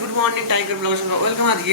Good morning tiger blog সঙ্গে welcome. আজকে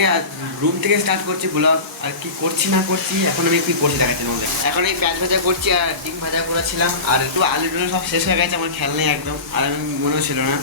room থেকে স্টার্ট করছি ব্লগ। আর কি করছি না করছি এখন আমি কি করছি দেখাচ্ছি তোমাদের। এখন এই পেঁয়াজ ভাজা করছি আর ডিম ভাজা করেছিলাম আর একটু আলু টুলু সব শেষ হয়ে গেছে, আমার খেয়াল নেই একদম, আর আমি মনেও ছিল না,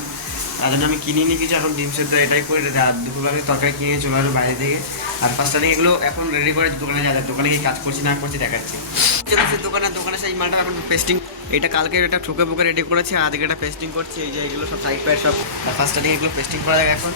তার জন্য আমি কিনিনি কিছু। এখন ডিম সেদ্ধ এটাই করে আর দুপুরবেলা তরকারি কিনে চলে আসবো বাইরে থেকে। আর ফার্স্ট টাইম এগুলো এখন রেডি করে দোকানে যাওয়া, দোকানে কি কাজ করছি না করছি দেখাচ্ছি। দোকানে সেই মালটা এখন পেস্টিং, এটা কালকে এটা ঠুকে পুকে রেডি করেছে, আজকে এটা পেস্টিং করছি। এই যে এগুলো সব সাইড প্যাড সব ফার্স্ট টাইম এগুলো পেস্টিং করা যাবে এখন।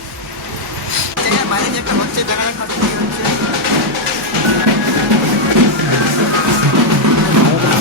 বাইরে যে একটা হচ্ছে দেখা যাক কি হচ্ছে।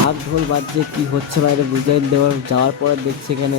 হাত ঢোল বাজছে কি হচ্ছে বাইরে বুঝতে যাওয়ার পরে দেখছি এখানে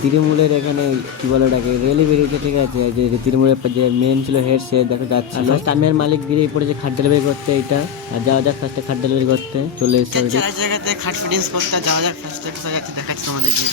তৃণমূলের এখানে কি বলে ওটাকে রেলি বেরিয়েছে, ঠিক আছে। যে তৃণমূলের যে মেন ছিল হেড সে দেখা যাচ্ছিল। স্টামের মালিক বেরিয়ে পড়েছে খাট ডেলিভারি করতে, এটা আর যাওয়া যাক ফার্স্টে খাট ডেলিভারি করতে চলে এসেছে। চার জায়গাতে খাট ফিটিংস করতে যাওয়া যাক ফার্স্টে, কোথায় যাচ্ছে দেখাচ্ছি তোমাদেরকে।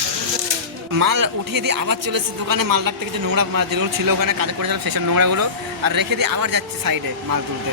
মাল উঠিয়ে দিয়ে আবার চলে এসেছে দোকানে, মাল রাখতে কিছু নোংরা যেগুলো ছিল ওখানে কাজ করেছিলাম সেসব নোংরাগুলো আর রেখে দিয়ে আবার যাচ্ছে সাইডে মাল তুলতে।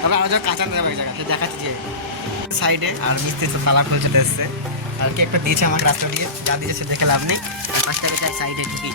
তবে আবার যখন কাঁচা দেওয়া জায়গা সে দেখাচ্ছি যে সাইডে, আর মিস্ত্রি তো তালা খুলে চলে এসছে। আর কি একটা দিয়েছে আমাকে রাস্তা দিয়ে, যা দিয়েছে সে দেখে লাভ নেই। পাঁচটা বেঁচে সাইডে ঢুকি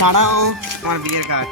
তারাও আমার বিয়ের কার্ড,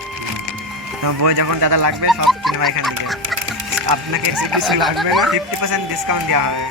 তো বই যখন দাদা লাগবে সব কিনবা এখান থেকে। আপনাকে কিছু লাগবে না, 50% ডিসকাউন্ট দেওয়া হবে।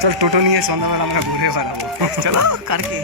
চল টোটো নিয়ে সন্ধ্যাবেলা আমরা ঘুরে বেড়াবো, চলো। কার কি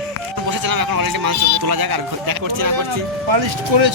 বসেছিলাম এখন অলরেডি মাল তোলা যাক। আর দেখা করছি না করছি পালিশ করে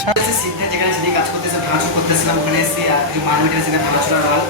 সিদ্ধে যেখানে সেদিকে কাজ করতেছে, ভাঙাচুর করতেছিলাম ওখানে এসে। আর এই মাল মিটার সেখানে ভাঙাচুরা মাল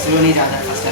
সেগুলো নিয়ে যাওয়া যাক ফার্স্ট।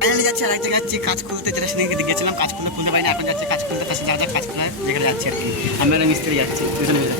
ফাইনালি যাচ্ছে আর এক জায়গায় যাচ্ছি কাজ খুলতে, যেটা সেদিকে গেছিলাম কাজ খুলতে পারিনি, এখন যাচ্ছে কাজ খুলতে। কাছে যাওয়া যাক কাজ খোলা যেখানে যাচ্ছি আর কি। আমি একটা মিস্ত্রি যাচ্ছি দুজনে মিলে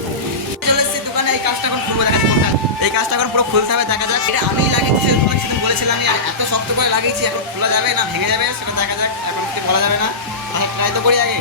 চলে এসেছি দোকানে। এই কাজটা এখন খুলবো, দেখা যাক এই কাজটা এখন পুরো খুলতে হবে, দেখা যাক। এটা আমি লাগিয়েছি সেদিন বলেছিলাম, আমি এত শক্ত করে লাগিয়েছি, এখন খোলা যাবে না ভেঙে যাবে সেটা দেখা যাক। এখন কি বলা যাবে না, ট্রাই তো করি আগে।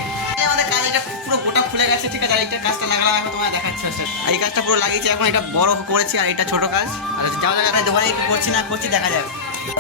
আমাদের কাজ এটা পুরো গোটা খুলে গেছে, ঠিক আছে। আর এইটা কাজটা লাগালাম এখন তোমায় দেখাচ্ছি। এই কাজটা পুরো লাগিয়েছি এখন, এটা বড় করেছি আর এটা ছোট কাজ। আর যাওয়া যাক এখানে দোকানে কি করছি না করছি দেখা যাক।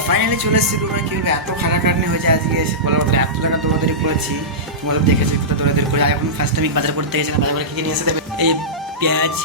ফাইনালি চলে এসেছি দোকানে। কীভাবে এত খাটাখাটনি হয়েছে আজকে এসে বলার মতো, এত টাকা দৌড়াদৌড়ি করেছি তোমাদের দেখেছি, একটু দৌড়াদৌড়ি করে। এখন ফার্স্ট টাইম বাজার করতে গেছিলাম, বাজার করে কী নিয়ে এসে দেবে এই পেঁয়াজ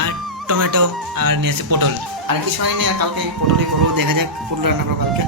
আর টমেটো আর নিয়ে এসে পটল, আর কিছু আনি আর কালকে পটলই করবো, দেখা যাক পটল রান্না করবো কালকে।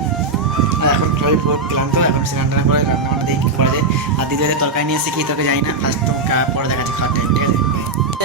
আর এখন ট্রাই ক্লান্ত, এখন সে রান্না করে রান্না বান্না দিয়ে কী করা যায়। আর দ্বিতীয় তরকারি নিয়ে এসে কি তরকারি যাই না, ফার্স্ট তো পরে দেখা যাচ্ছে খাওয়ার টাইম, ঠিক আছে।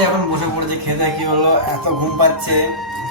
এখন বসে পড়েছে খেতে, কি হলো এত ঘুম পাচ্ছে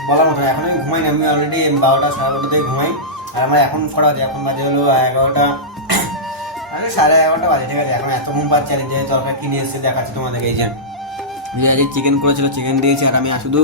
বলার মতো। এখন আমি ঘুমাই না, আমি অলরেডি 12টা 12:30 ঘুমাই। আর আমার এখন করা যায়, এখন বাজে হলো 11টা, আরে 11:30 বাজে, ঠিক আছে। এখন এত ঘুম পাচ্ছে। আর যে তরকারি কিনে এসেছে দেখাচ্ছি তোমাদেরকে। এই যে আজকে চিকেন করেছিল, চিকেন দিয়েছি। আর আমি শুধু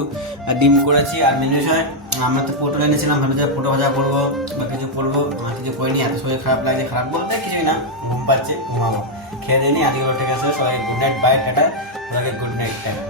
ডিম করেছি। আর মেনু বিষয় আমরা তো পটল এনেছিলাম, ভালো যে পটল ভাজা করবো বা কিছু করবো, আমার কিছু করিনি। এত শরীর খারাপ লাগছে, খারাপ বলতে কিছুই না, ঘুম পাচ্ছে ঘুমাবো, খেয়ে দিইনি। আজকে ঠিক আছে, সবাই গুড নাইট, বাই টাটা, সবাইকে গুড নাইট টাটা।